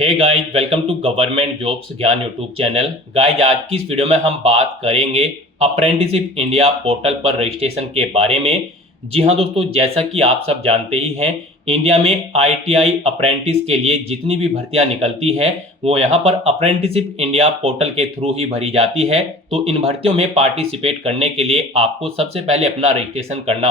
Hey guys, welcome to government jobs Gyan YouTube channel. Guys, आज की इस वीडियो में हम बात करेंगे अप्रेंटिसशिप इंडिया पोर्टल पर रजिस्ट्रेशन के बारे में। जी हाँ दोस्तों, जैसा कि आप सब जानते ही हैं, इंडिया में आईटीआई अप्रेंटिस के लिए जितनी भी भर्तियां निकलती है वो यहाँ पर अप्रेंटिसशिप इंडिया पोर्टल के थ्रू ही भरी जाती है। तो इन भर्तियों में पार्टिसिपेट करने के लिए आपको सबसे पहले अपना रजिस्ट्रेशन करना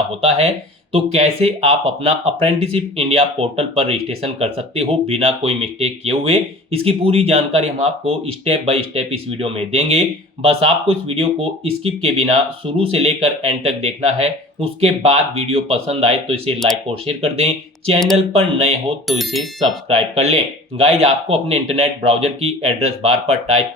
होता है। तो कैसे आप अपना अप्रेंटिसशिप इंडिया पोर्टल पर रजिस्ट्रेशन कर सकते हो बिना कोई मिस्टेक किए हुए, इसकी पूरी जानकारी हम आपको स्टेप बाय स्टेप इस वीडियो में देंगे। बस आपको इस वीडियो को स्किप के बिना शुरू से लेकर एंड तक देखना है। उसके बाद वीडियो पसंद आए तो इसे लाइक और शेयर कर दें। चैनल पर नए हो तो इसे सब्सक्राइब कर लें। गाइज, आपको अपने इंटरनेट ब्राउजर की एड्रेस बार पर टाइप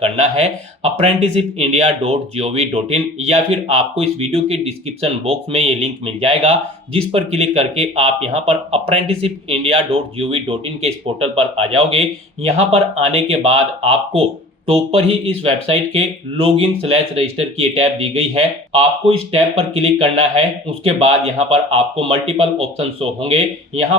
करना है apprenticeshippindia.gov.in, या फिर आपको इस वीडियो के डिस्क्रिप्शन बॉक्स में ये लिंक मिल जाएगा, जिस पर क्लिक करके आप यहां पर apprenticeshippindia.gov.in के इस पोर्टल पर आ जाओगे। यहां पर आने के बाद आपको टॉप पर ही इस वेबसाइट के लॉगिन/रजिस्टर की टैब दी गई है। आपको इस टैब पर क्लिक करना है। उसके बाद यहाँ पर आपको मल्टीपल ऑप्शन शो होंगे। यहाँ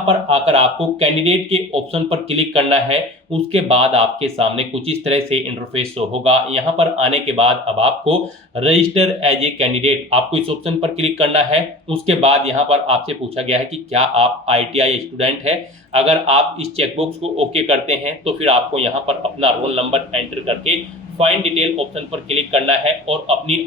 पर आकर आपको कैंडिडेट के ऑप्शन पर क्लिक करना है। उसके बाद आपके सामने कुछ इस तरह से इंटरफेस शो होगा। यहाँ पर आने के बाद अब आपको रजिस्टर एज ए कैंडिडेट, आपको इस ऑप्शन पर क्लिक करना है। उसके बाद यहाँ पर आपसे पूछा गया है कि क्या आप आईटीआई स्टूडेंट है। अगर आप इस चेकबॉक्स को ओके करते हैं तो फिर आपको यहाँ पर अपना रोल नंबर एंटर करके फाइंड डिटेल ऑप्शन पर क्लिक करना है और अपनी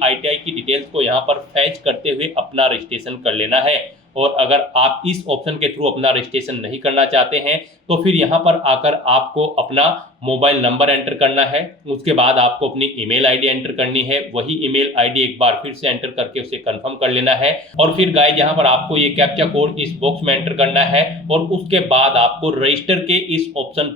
आईटीआई की डिटेल्स को यहाँ पर फैच करते हुए अपना रजिस्ट्रेशन कर लेना है। और अगर आप इस ऑप्शन के थ्रू अपना रजिस्ट्रेशन नहीं करना चाहते हैं तो फिर यहाँ पर आकर आपको अपना मोबाइल नंबर एंटर करना है। उसके बाद आपको अपनी ईमेल आईडी एंटर करनी है। वही ईमेल आईडी एक बार फिर से एंटर करके उसे कंफर्म कर लेना है। और फिर गाइस, यहाँ पर आपको ये कैप्चा कोड इस बॉक्स में एंटर करना है और उसके बाद आपको रजिस्टर के इस ऑप्शन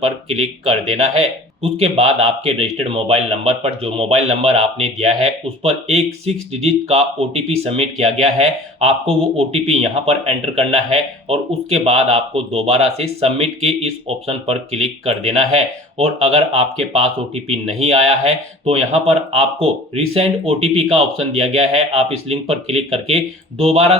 पर क्लिक कर देना है। उसके बाद आपके रजिस्टर्ड मोबाइल नंबर पर, जो मोबाइल नंबर आपने दिया है उस पर एक 6 डिजिट का ओटीपी सबमिट किया गया है। आपको वो ओटीपी यहाँ पर एंटर करना है और उसके बाद आपको दोबारा से सबमिट के इस ऑप्शन पर क्लिक कर देना है। और अगर आपके पास ओटीपी नहीं आया है तो यहाँ पर आपको रिसेंड ओटीपी का ऑप्शन दिया गया है। आप इस लिंक पर क्लिक करके दोबारा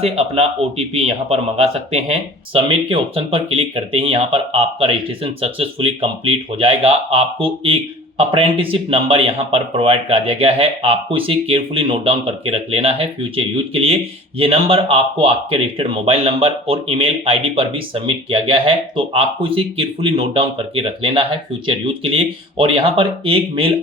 से अपना ओटीपी यहाँ पर मंगा सकते हैं। सबमिट के ऑप्शन पर क्लिक करते ही यहाँ पर आपका रजिस्ट्रेशन सक्सेसफुली कंप्लीट हो जाएगा। आपको एक अप्रेंटिसशिप नंबर यहाँ पर प्रोवाइड कर दिया गया है। आपको इसे केयरफुली नोट डाउन करके रख लेना है फ्यूचर यूज के लिए। ये नंबर आपको आपके रजिस्टर्ड मोबाइल नंबर और ईमेल आईडी पर भी सबमिट किया गया है, तो आपको इसे केयरफुली नोट डाउन करके रख लेना है फ्यूचर यूज के लिए। और यहाँ पर एक मेल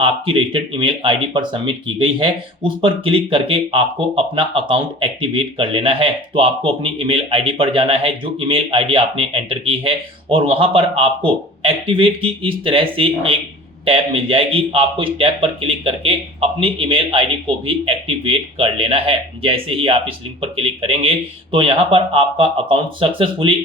आपकी रजिस्टर्ड ईमेल आईडी पर सबमिट की गई है, उस पर क्लिक करके आपको अपना अकाउंट एक्टिवेट कर लेना है। तो आपको अपनी ईमेल आईडी पर जाना है, जो ईमेल आईडी आपने एंटर की है, और वहां पर आपको एक्टिवेट की इस तरह से एक टैब मिल जाएगी। आपको इस टैब पर क्लिक करके अपनी ईमेल आईडी को भी एक्टिवेट कर लेना है। जैसे ही आप इस लिंक पर क्लिक करेंगे तो यहाँ पर आपका अकाउंट सक्सेसफुली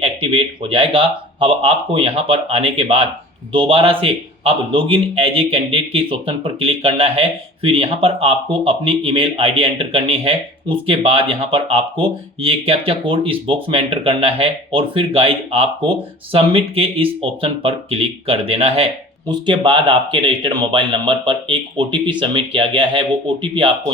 एक्टिवेट हो जाएगा। अब आपको यहाँ पर आने के बाद दोबारा से अब लॉगिन एज ए कैंडिडेट के इस ऑप्शन पर क्लिक करना है। फिर यहाँ पर आपको अपनी ईमेल आईडी एंटर करनी है। उसके बाद यहाँ पर आपको ये कैप्चा कोड इस बॉक्स में एंटर करना है और फिर गाइज आपको सबमिट के इस ऑप्शन पर क्लिक कर देना है। उसके बाद आपके रजिस्टर्ड मोबाइल नंबर पर एक ओटीपी सबमिट किया गया है। वो ओटीपी आपको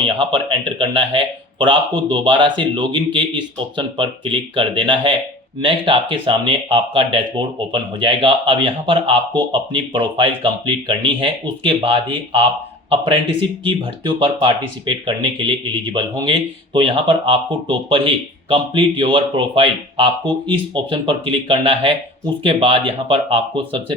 यहाँ पर एंटर करना है और आपको दोबारा से लॉगिन के इस ऑप्शन पर क्लिक कर देना है। नेक्स्ट आपके सामने आपका डैशबोर्ड ओपन हो जाएगा। अब यहाँ पर आपको अपनी प्रोफाइल कंप्लीट करनी है। उसके बाद ही आप अप्रेंटिसशिप की भर्तियों पर पार्टिसिपेट करने के लिए एलिजिबल होंगे। तो यहाँ पर आपको टॉप पर ही कंप्लीट योर प्रोफाइल, आपको इस ऑप्शन पर क्लिक करना है। उसके बाद यहाँ पर आपको सबसे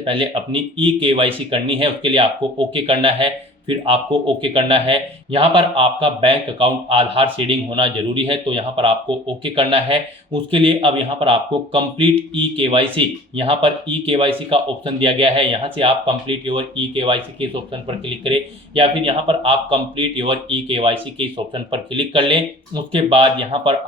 पहले अपनी ई-केवाईसी करनी है। उसके लिए आपको ओके करना है, फिर आपको ओके करना है। यहाँ पर आपका बैंक अकाउंट आधार सीडिंग होना जरूरी है, तो यहाँ पर आपको ओके करना है। उसके लिए अब यहाँ पर आपको कंप्लीट ई-केवाईसी, यहाँ पर ई-केवाईसी का ऑप्शन दिया गया है। यहाँ से आप कंप्लीट योर ई-केवाईसी के इस ऑप्शन पर क्लिक करें, या फिर यहाँ पर आप कंप्लीट योर ई-केवाईसी के इस ऑप्शन पर क्लिक कर लें। उसके बाद यहाँ पर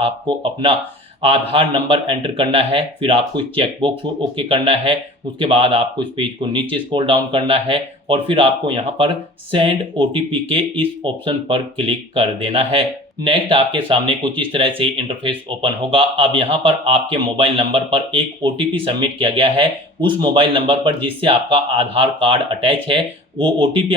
आपको अपना आधार नंबर एंटर करना है। फिर आपको इस चेकबॉक्स को ओके करना है। उसके बाद आपको इस पेज को नीचे स्क्रॉल डाउन करना है और फिर आपको यहाँ पर सेंड ओटीपी के इस ऑप्शन पर क्लिक कर देना है। नेक्स्ट आपके सामने कुछ इस तरह से इंटरफेस ओपन होगा। अब यहाँ पर आपके मोबाइल नंबर पर एक ओटीपी सबमिट किया गया है। उस मोबाइल नंबर पर जिससे आपका आधार कार्ड अटैच है, वो ओटीपी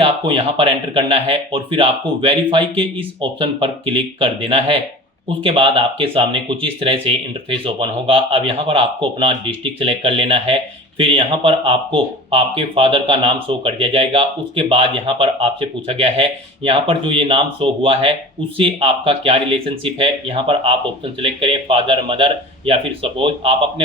आपको यहाँ पर एंटर करना है और फिर आपको वेरीफाई के इस ऑप्शन पर क्लिक कर देना है। उसके बाद आपके सामने कुछ इस तरह से इंटरफेस ओपन होगा। अब यहाँ पर आपको अपना डिस्ट्रिक्ट सेलेक्ट कर लेना है। फिर यहाँ पर आपको आपके फादर का नाम शो कर दिया जाएगा। उसके बाद यहाँ पर आपसे पूछा गया है यहाँ पर जो ये नाम शो हुआ है उससे आपका क्या रिलेशनशिप है। यहाँ पर आप ऑप्शन सेलेक्ट करें, फादर, मदर या फिर सपोज, आप अपने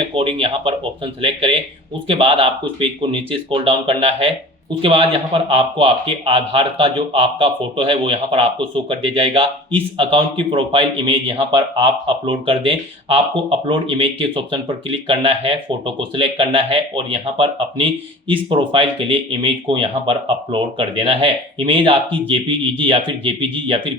अकॉर्डिंग यहाँ पर ऑप्शन सेलेक्ट करें। उसके बाद आपको इस पेज को नीचे स्क्रॉल डाउन करना है। उसके बाद यहाँ पर आपको आपके आधार का जो आपका फोटो है वो यहाँ पर आपको शो कर दिया जाएगा। इस अकाउंट की प्रोफाइल इमेज यहाँ पर आप अपलोड कर दें। आपको अपलोड इमेज के इस ऑप्शन पर क्लिक करना है, फोटो को सिलेक्ट करना है और यहाँ पर अपनी इस प्रोफाइल के लिए इमेज को यहाँ पर अपलोड कर देना है। इमेज आपकी जेपीईजी या फिर जेपीजी या फिर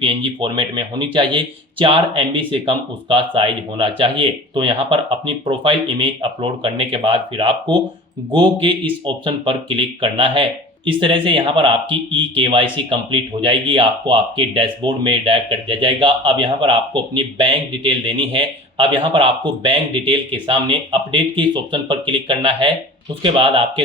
पीएनजी फॉर्मेट में होनी चाहिए। 4 MB से कम उसका साइज होना चाहिए। तो यहाँ पर अपनी प्रोफाइल इमेज अपलोड करने के बाद फिर आपको गो के इस ऑप्शन पर क्लिक करना है। इस तरह से यहाँ पर आपकी eKYC कंप्लीट हो जाएगी। आपको आपके डैशबोर्ड में डायरेक्ट कर दिया जाएगा। अब यहाँ पर आपको अपनी बैंक डिटेल देनी है। अब यहाँ पर आपको बैंक डिटेल के सामने अपडेट के इस ऑप्शन पर क्लिक करना है। उसके बाद आपके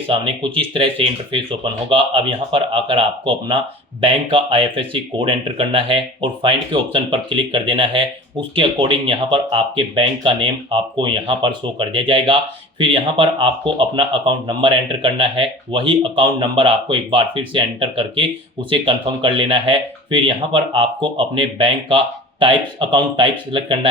सामने कुछ इस तरह से इंटरफेस ओपन होगा। अब यहाँ पर आकर आपको अपना बैंक का IFSC कोड एंटर करना है और फाइंड के ऑप्शन पर क्लिक कर देना है। उसके अकॉर्डिंग यहाँ पर आपके बैंक का नेम आपको यहाँ पर शो कर दिया जाएगा। फिर यहाँ पर आपको अपना अकाउंट नंबर एंटर करना है। वही अकाउंट नंबर आपको एक बार फिर से एंटर करके उसे कंफर्म कर लेना है। फिर यहाँ पर आपको अपने बैंक का अकाउंट टाइप सेलेक्ट करना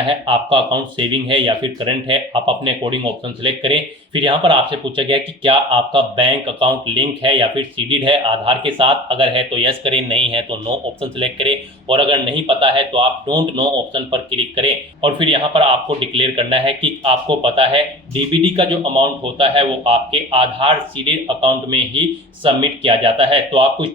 है। आपका अकाउंट सेविंग है या फिर करंट है, आप अपने अकॉर्डिंग ऑप्शन सेलेक्ट करें। फिर यहाँ पर आपसे पूछा गया कि क्या आपका बैंक अकाउंट लिंक है या फिर सीडेड है आधार के साथ। अगर है तो यस करें, नहीं है तो नो ऑप्शन सेलेक्ट करें और अगर नहीं पता है तो आप डोंट नो ऑप्शन पर क्लिक करें। और फिर यहाँ पर आपको डिक्लेयर करना है कि आपको पता है डीबीडी का जो अमाउंट होता है वो आपके आधार सीडेड अकाउंट में ही सबमिट किया जाता है। तो आपको इस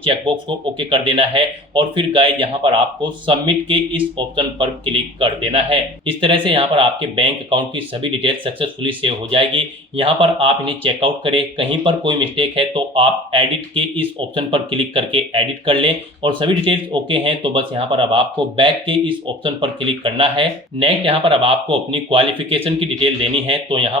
चेकबॉक्स को ओके कर देना है और फिर गाइस यहाँ पर आपको सबमिट के इस ऑप्शन पर क्लिक कर देना है। इस तरह से यहाँ पर आपके बैंक अकाउंट की सभी डिटेल सक्सेसफुली सेव हो जाएगी। यहाँ पर आप इन्हें चेकआउट करें। कहीं पर कोई मिस्टेक है तो आप एडिट के इस ऑप्शन पर क्लिक करके एडिट कर लें और सभी डिटेल्स ओके हैं तो बस यहाँ पर अब आपको बैक के इस ऑप्शन पर क्लिक करना है। नेक्स्ट यहाँ पर अब आपको अपनी क्वालिफिकेशन की डिटेल देनी है। तो यहाँ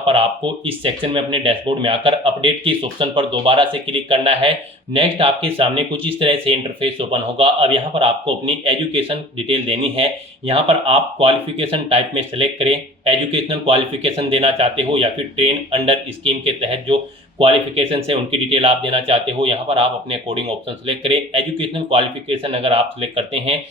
पर आपको इस सेक्शन में अपने डैशबोर्ड में आकर अपडेट के इस ऑप्शन पर दोबारा से क्लिक करना है। नेक्स्ट आपके सामने कुछ इस तरह से इंटरफेस ओपन होगा। अब यहाँ पर आपको अपनी एजुकेशन डिटेल देनी है। यहाँ पर आप क्वालिफिकेशन टाइप में सेलेक्ट करें। एजुकेशनल क्वालिफिकेशन देना चाहते हो या फिर ट्रेन अंडर स्कीम के तहत जो क्वालिफिकेशन है उनकी डिटेल आप देना चाहते हो। यहाँ पर आप अपने अकॉर्डिंग ऑप्शन सेलेक्ट करें। एजुकेशनल क्वालिफिकेशन अगर आप सेलेक्ट करते हैं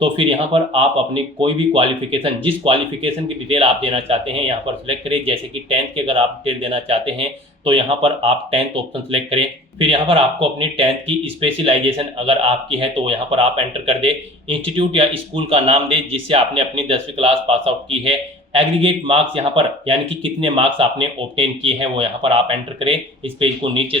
तो फिर यहाँ पर आप अपनी कोई भी क्वालिफिकेशन, जिस क्वालिफिकेशन की डिटेल आप देना चाहते हैं यहाँ पर सेलेक्ट करें। जैसे कि 10th की अगर आप डिटेल देना चाहते हैं तो यहाँ पर आप 10th ऑप्शन सेलेक्ट करें। फिर यहाँ पर आपको अपनी 10th की स्पेशलाइजेशन अगर आपकी है तो यहाँ पर आप एंटर कर दे। इंस्टीट्यूट या स्कूल का नाम दे जिससे आपने अपनी 10वीं क्लास पास आउट की है। एग्रीगेट मार्क्स यहाँ पर यानी कि कितने मार्क्स आपने ऑब्टेन किए हैं वो यहाँ पर आप एंटर करें। इस पेज को नीचे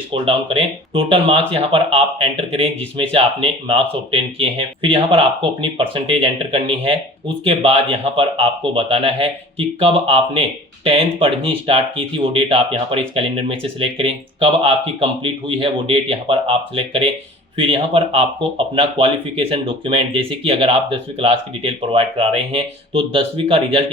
स्क्रॉल डाउन करें। टोटल मार्क्स यहाँ पर आप एंटर करें जिसमें से आपने मार्क्स ऑब्टेन किए हैं। फिर यहाँ पर आपको अपनी परसेंटेज एंटर करनी है। उसके बाद यहाँ पर आपको बताना है कि कब आपने 10th पढ़नी स्टार्ट की थी वो डेट आप यहाँ पर इस कैलेंडर में से सिलेक्ट करें। कब आपकी कंप्लीट हुई है वो डेट यहाँ पर आप सिलेक्ट करें। फिर यहाँ पर आपको अपना क्वालिफिकेशन डॉक्यूमेंट, जैसे कि अगर आप 10वीं क्लास की डिटेल प्रोवाइड करा रहे हैं तो 10वीं का रिजल्ट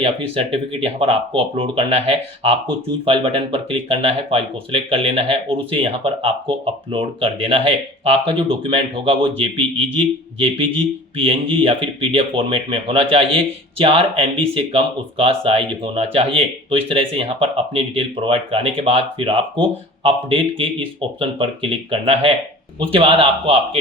या फिर सर्टिफिकेट यहाँ पर आपको अपलोड करना है। आपको चूज फाइल बटन पर क्लिक करना है, फाइल को सिलेक्ट कर लेना है और उसे यहाँ पर आपको अपलोड कर देना है। आपका जो डॉक्यूमेंट होगा वो जेपीईजी, जेपीजी, पीएनजी या फिर पीडीएफ फॉर्मेट में होना चाहिए। 4 MB से कम उसका साइज होना चाहिए। तो इस तरह से यहाँ पर अपनी डिटेल प्रोवाइड कराने के बाद फिर आपको अपडेट के इस ऑप्शन पर क्लिक करना है। उसके बाद आपको आपके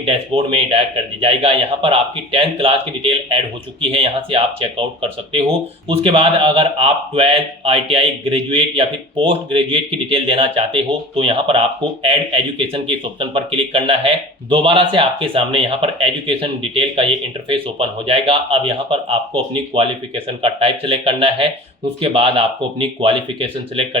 डैशबोर्ड में डायरेक्ट कर दी जाएगा। यहाँ पर आपकी 10th क्लास की डिटेल ऐड हो चुकी है, यहाँ से आप चेकआउट कर सकते हो। उसके बाद अगर आप 12th, ITI, ग्रेजुएट या फिर पोस्ट ग्रेजुएट की डिटेल देना चाहते हो तो यहाँ पर आपको ऐड एजुकेशन के इस ऑप्शन पर क्लिक करना है। दोबारा से आपके सामने यहाँ पर एजुकेशन डिटेल का ये इंटरफेस ओपन हो जाएगा। अब यहाँ पर आपको अपनी क्वालिफिकेशन का टाइप सेलेक्ट करना है। उसके बाद आपको अपनी क्वालिफिकेशन सेलेक्ट कर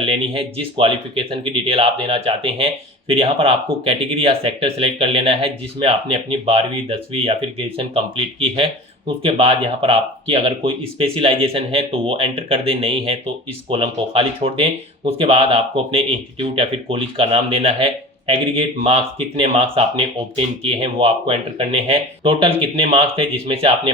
लेनी है, जिस क्वालिफिकेशन की डिटेल आप देना चाहते हैं। फिर यहाँ पर आपको कैटेगरी या सेक्टर सेलेक्ट कर लेना है जिसमें आपने अपनी 12वीं, 10वीं या फिर ग्रेजुएशन कंप्लीट की है। उसके बाद यहाँ पर आपकी अगर कोई स्पेशलाइजेशन है तो वो एंटर कर दें, नहीं है तो इस कॉलम को खाली छोड़ दें। उसके बाद आपको अपने इंस्टीट्यूट या फिर कॉलेज का नाम देना है। एग्रीगेट मार्क्स, कितने मार्क्स आपने ऑब्टेन किए हैं वो आपको एंटर करने हैं। टोटल कितने मार्क्स थे जिसमें से आपने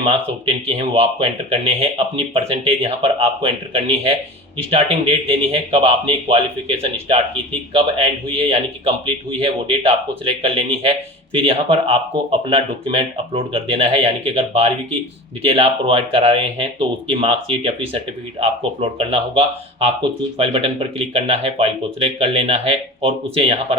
मार्क्स ऑब्टेन किए हैं वो आपको एंटर करने हैं। अपनी परसेंटेज यहाँ पर आपको एंटर करनी है। स्टार्टिंग डेट देनी है, कब आपने क्वालिफिकेशन स्टार्ट की थी, कब एंड हुई है यानी कि कंप्लीट हुई है वो डेट आपको सिलेक्ट कर लेनी है। फिर यहाँ पर आपको अपना डॉक्यूमेंट अपलोड कर देना है, यानी कि अगर 12वीं की डिटेल आप प्रोवाइड करा रहे हैं तो उसकी मार्कशीट या फिर सर्टिफिकेट आपको अपलोड करना होगा। आपको चूज फाइल बटन पर क्लिक करना है, फाइल को सिलेक्ट कर लेना है और उसे यहाँ पर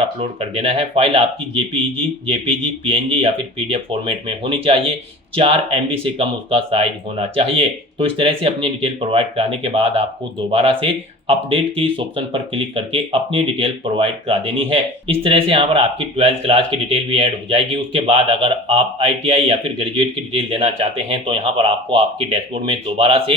अपलोड कर देना है। फाइल आपकी जेपीजी, पीएनजी या फिर पीडीएफ फॉर्मेट में होनी चाहिए। 4 MB से कम उसका साइज होना चाहिए। तो इस तरह से अपनी डिटेल प्रोवाइड कराने के बाद आपको दोबारा से अपडेट के इस ऑप्शन पर क्लिक करके अपनी डिटेल प्रोवाइड करा देनी है। इस तरह से यहाँ पर आपकी 12th क्लास की डिटेल भी ऐड हो जाएगी। उसके बाद अगर आप ITI या फिर ग्रेजुएट की डिटेल देना चाहते हैं तो यहाँ पर आपको आपके डैशबोर्ड में दोबारा से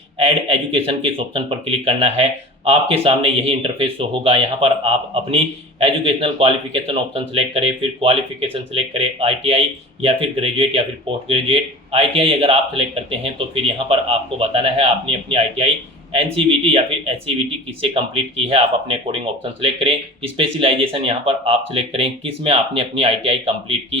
ऐड एजुकेशन के इस ऑप्शन पर क्लिक करना है। आपके सामने यही इंटरफेस शो होगा। यहाँ पर आप अपनी एजुकेशनल क्वालिफिकेशन ऑप्शन सेलेक्ट करें, फिर क्वालिफिकेशन सेलेक्ट करें, ITI या फिर ग्रेजुएट या फिर पोस्ट ग्रेजुएट। ITI अगर आप सेलेक्ट करते हैं तो फिर यहाँ पर आपको बताना है आपने अपनी ITI NCVT या फिर SCVT किससे कंप्लीट की है। आप अपने अकॉर्डिंग ऑप्शन सेलेक्ट करें। स्पेशलाइजेशन यहाँ पर आप सेलेक्ट करें किस में आपने अपनी ITI कंप्लीट की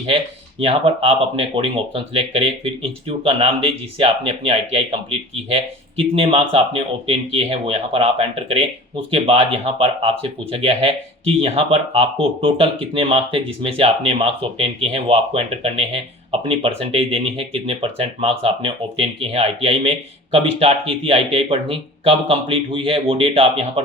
है। यहाँ पर आप अपने अकॉर्डिंग ऑप्शन सेलेक्ट करें। फिर इंस्टीट्यूट का नाम दें जिससे आपने अपनी ITI कंप्लीट की है। कितने मार्क्स आपने ऑब्टेन किए हैं वो यहाँ पर आप एंटर करें। उसके बाद यहाँ पर आपसे पूछा गया है कि यहाँ पर आपको टोटल कितने मार्क्स थे जिसमें से आपने मार्क्स ऑब्टेन किए हैं, वो आपको एंटर करने हैं। अपनी परसेंटेज देनी है, कितने परसेंट मार्क्स आपने ऑब्टेन किए हैं ITI में, कब स्टार्ट की थी ITI पढ़नी, कब कंप्लीट हुई है वो डेट आप यहाँ पर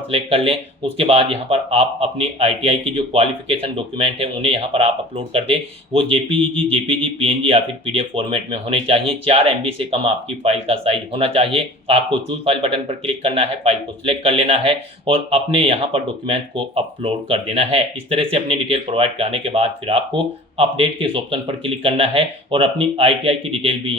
सिलेक्ट कर लें। उसके बाद यहाँ पर आप अपनी ITI की जो क्वालिफिकेशन डॉक्यूमेंट है उन्हें यहाँ पर आप अपलोड कर दें। वो जेपीजी, PNG या फिर PDF फॉर्मेट में होने चाहिए। 4 MB से कम आपकी फाइल का साइज होना चाहिए। आपको चूज फाइल बटन पर क्लिक करना है, फाइल को सिलेक्ट कर लेना है और अपने यहाँ पर डॉक्यूमेंट को अपलोड कर देना है। इस तरह से अपनी डिटेल प्रोवाइड कराने के बाद फिर आपको अपडेट के इस ऑप्शन पर क्लिक करना है और अपनी ITI की डिटेल भी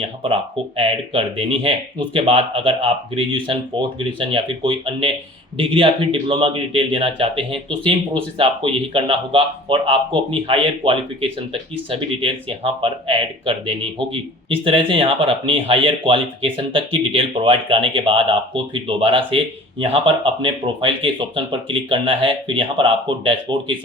यहाँ पर आपको ऐड कर देनी है। उसके बाद अगर आप ग्रेजुएशन, पोस्ट ग्रेजुएशन या फिर कोई अन्य डिग्री या फिर डिप्लोमा की डिटेल देना चाहते हैं तो सेम प्रोसेस आपको यही करना होगा और आपको अपनी हायर क्वालिफिकेशन तक की सभी डिटेल्स यहाँ पर ऐड कर देनी होगी। इस तरह से यहाँ पर अपनी हायर क्वालिफिकेशन तक की डिटेल प्रोवाइड कराने के बाद आपको फिर दोबारा से यहाँ पर अपने प्रोफाइल के इस ऑप्शन पर क्लिक करना है। फिर यहाँ पर आपको डैशबोर्ड के इस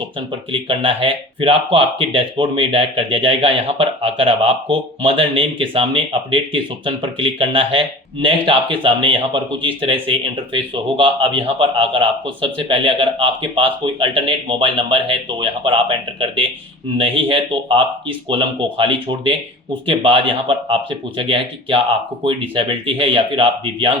ऑप्शन पर क्लिक करना है। फिर आपको आपके डैशबोर्ड में डायरेक्ट कर दिया जाएगा। यहाँ पर आकर अब आपको मदर नेम के सामने अपडेट के इस ऑप्शन पर क्लिक करना है। नेक्स्ट आपके सामने यहाँ पर कुछ इस तरह से इंटरफेस होगा। अब यहाँ पर आकर आपको सबसे पहले अगर आपके पास कोई अल्टरनेट मोबाइल नंबर है तो यहाँ पर आप एंटर कर दें, नहीं है तो आप इस कॉलम को खाली छोड़ दें। उसके बाद यहाँ पर आपसे पूछा गया है कि क्या आपको कोई डिसेबिलिटी है या फिर आप दिव्यांग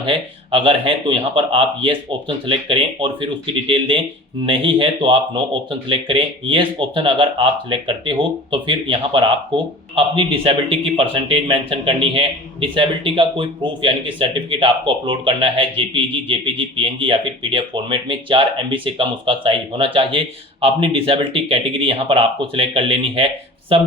है। अगर हैं तो यहाँ पर आप येस ऑप्शन सेलेक्ट करें और फिर उसकी डिटेल दें, नहीं है तो आप नो ऑप्शन सेलेक्ट करें। येस ऑप्शन अगर आप सिलेक्ट करते हो तो फिर यहाँ पर आपको अपनी डिसेबिलिटी की परसेंटेज मेंशन करनी है। डिसेबिलिटी का कोई प्रूफ यानी कि सर्टिफिकेट आपको अपलोड करना है। जेपीजी, PNG या फिर PDF फॉर्मेट में 4 MB से कम उसका साइज होना चाहिए। अपनी डिसेबिलिटी कैटेगरी यहाँ पर आपको सिलेक्ट कर लेनी है। सब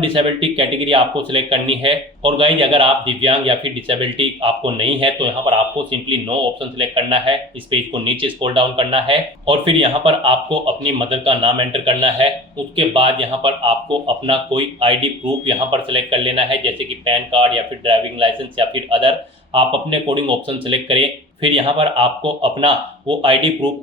डिसेबिलिटी कैटेगरी आपको सिलेक्ट करनी है। और गाइज अगर आप दिव्यांग या फिर डिसेबिलिटी आपको नहीं है तो यहाँ पर आपको सिंपली नो ऑप्शन सिलेक्ट करना है। इस पेज को नीचे स्क्रॉल डाउन करना है और फिर यहाँ पर आपको अपनी मदर का नाम एंटर करना है। उसके बाद यहाँ पर आपको अपना कोई ID प्रूफ यहाँ पर सिलेक्ट कर लेना है, जैसे कि पैन कार्ड या फिर ड्राइविंग लाइसेंस या फिर अदर। आप अपने अकॉर्डिंग ऑप्शन सेलेक्ट करें। फिर यहाँ पर आपको अपना वो ID प्रूफ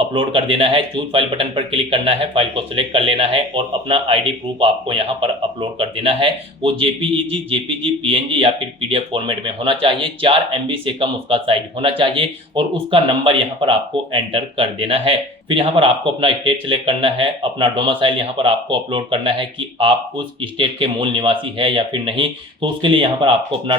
अपलोड कर देना है। चूज फाइल बटन पर क्लिक करना है, फाइल को सिलेक्ट कर लेना है और अपना ID प्रूफ आपको यहाँ पर अपलोड कर देना है। वो जेपीजी, PNG या फिर PDF फॉर्मेट में होना चाहिए। 4 MB से कम उसका साइज होना चाहिए और उसका नंबर यहाँ पर आपको एंटर कर देना है। फिर यहाँ पर आपको अपना स्टेट सिलेक्ट करना है। अपना डोमिसाइल यहाँ पर आपको अपलोड करना है कि आप उस स्टेट के मूल निवासी है या फिर नहीं। तो उसके लिए यहाँ पर आपको अपना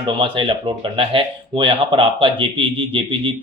डोमिसाइल अपलोड करना है। वो यहाँ पर आपका जेपीजी,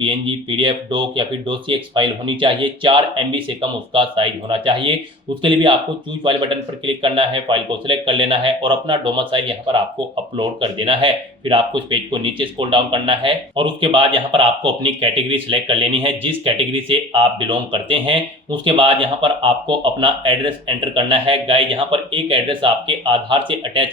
PNG, PDF, डॉक या फिर डॉक्स फाइल होनी चाहिए। 4 MB से कम उसका साइज होना चाहिए। उसके लिए भी आपको चूज फाइल बटन पर क्लिक करना है, फाइल को सिलेक्ट कर लेना है और अपना डोमिसाइल यहाँ पर आपको अपलोड कर देना है। फिर आपको इस पेज को नीचे स्क्रॉल डाउन करना है और उसके बाद यहाँ पर आपको अपनी कैटेगरी सिलेक्ट कर लेनी है, जिस कैटेगरी से आप बिलोंग करते हैं। उसके बाद यहाँ पर आपको अपना एड्रेस एंटर करना है। गाइस यहाँ पर एक एड्रेस आपके आधार से अटैच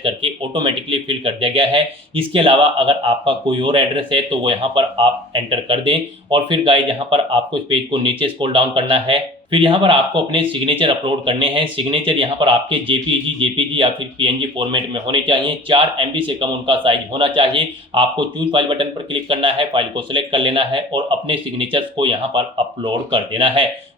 करके ऑटोमेटिकली फिल कर दिया गया है। इसके अलावा अगर आपका कोई और एड्रेस है तो वो यहाँ पर आप एंटर कर दें और फिर गाइस यहाँ पर आपको इस पेज को नीचे स्क्रॉल डाउन करना है। फिर यहाँ पर आपको अपने सिग्नेचर अपलोड करने हैं। सिग्नेचर यहाँ पर आपके जेपीजी या फिर PNG फॉर्मेट में होने चाहिए। 4 MB से कम उनका साइज होना चाहिए। आपको चूज फाइल बटन पर क्लिक करना है, फाइल को सिलेक्ट कर लेना है और अपने सिग्नेचर्स को यहाँ पर अपलोड कर देना है।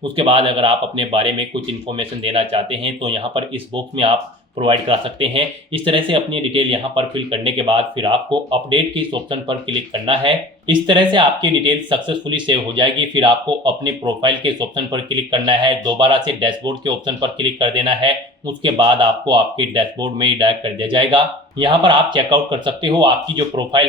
उसके बाद अगर आप अपने बारे में कुछ इन्फॉर्मेशन देना चाहते हैं तो यहाँ पर इस बॉक्स में आप प्रोवाइड करा सकते हैं। इस तरह से अपनी डिटेल यहाँ पर फिल करने के बाद फिर आपको अपडेट के इस ऑप्शन पर क्लिक करना है। इस तरह से आपकी डिटेल सक्सेसफुली सेव हो जाएगी। फिर आपको अपने प्रोफाइल के इस ऑप्शन पर क्लिक करना है, दोबारा से डैशबोर्ड के ऑप्शन पर क्लिक कर देना है। उसके बाद आपको आपके डैशबोर्ड में डायरेक्ट कर दिया जाएगा। यहाँ पर आप चेकआउट कर सकते हो, आपकी जो प्रोफाइल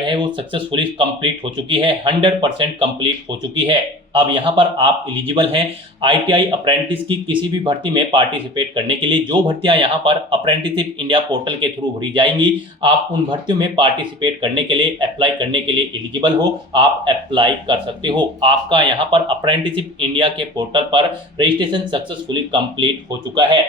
है वो सक्सेसफुली कंप्लीट हो चुकी है, 100% कंप्लीट हो चुकी है। अब यहाँ पर आप एलिजिबल हैं आईटीआई अप्रेंटिस की किसी भी भर्ती में पार्टिसिपेट करने के लिए। जो भर्तियां यहाँ पर अप्रेंटिसशिप इंडिया पोर्टल के थ्रू भरी जाएंगी, आप उन भर्तियों में पार्टिसिपेट करने के लिए, अप्लाई करने के लिए एलिजिबल हो, आप अप्लाई कर सकते हो। आपका यहाँ पर अप्रेंटिसशिप इंडिया के पोर्टल पर रजिस्ट्रेशन सक्सेसफुली कंप्लीट हो चुका है।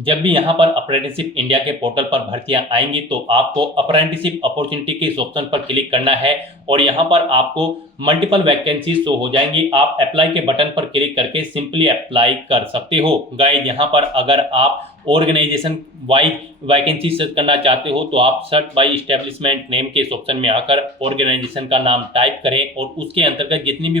जब भी यहाँ पर अप्रेंटिसशिप इंडिया के पोर्टल पर भर्तियां आएंगी तो आपको अप्रेंटिसशिप अपॉर्चुनिटी के इस ऑप्शन पर क्लिक करना है और यहाँ पर आपको मल्टीपल वैकेंसी शो हो जाएंगी। आप अप्लाई के बटन पर क्लिक करके सिंपली अप्लाई कर सकते हो। गाइस, यहाँ पर अगर आप ऑर्गेनाइजेशन वाइज वैकेंसी सर्च करना चाहते हो तो आप सर्च बाय इस्टेब्लिशमेंट नेम के इस ऑप्शन में आकर ऑर्गेनाइजेशन का नाम टाइप करें और उसके अंतर्गत जितनी भी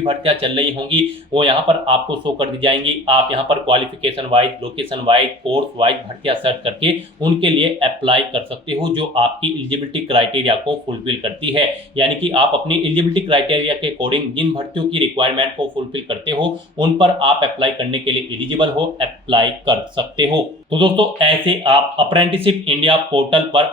भर्तियां चल रही होंगी वो यहाँ पर आपको शो कर दी जाएंगी। आप यहाँ पर qualification wise, location wise, course wise भर्तियां सर्च करके उनके लिए अप्लाई कर सकते हो जो आपकी एलिजिबिलिटी क्राइटेरिया को फुलफिल करती है। यानी कि आप अपनी एलिजिबिलिटी क्राइटेरिया के अकॉर्डिंग जिन भर्तियों की रिक्वायरमेंट को फुलफिल करते हो उन पर आप अप्लाई करने के लिए एलिजिबल हो, अप्लाई कर सकते हो। तो दोस्तों, ऐसे आप अप्रेंटिसशिप इंडिया पोर्टल पर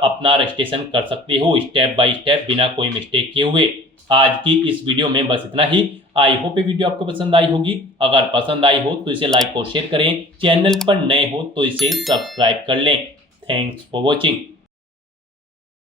अपना रजिस्ट्रेशन कर सकते हो स्टेप बाय स्टेप, बिना कोई मिस्टेक किए हुए। आज की इस वीडियो में बस इतना ही। आई होप ये वीडियो आपको पसंद आई होगी। अगर पसंद आई हो तो इसे लाइक और शेयर करें, चैनल पर नए हो तो इसे सब्सक्राइब कर लें। Thanks for watching.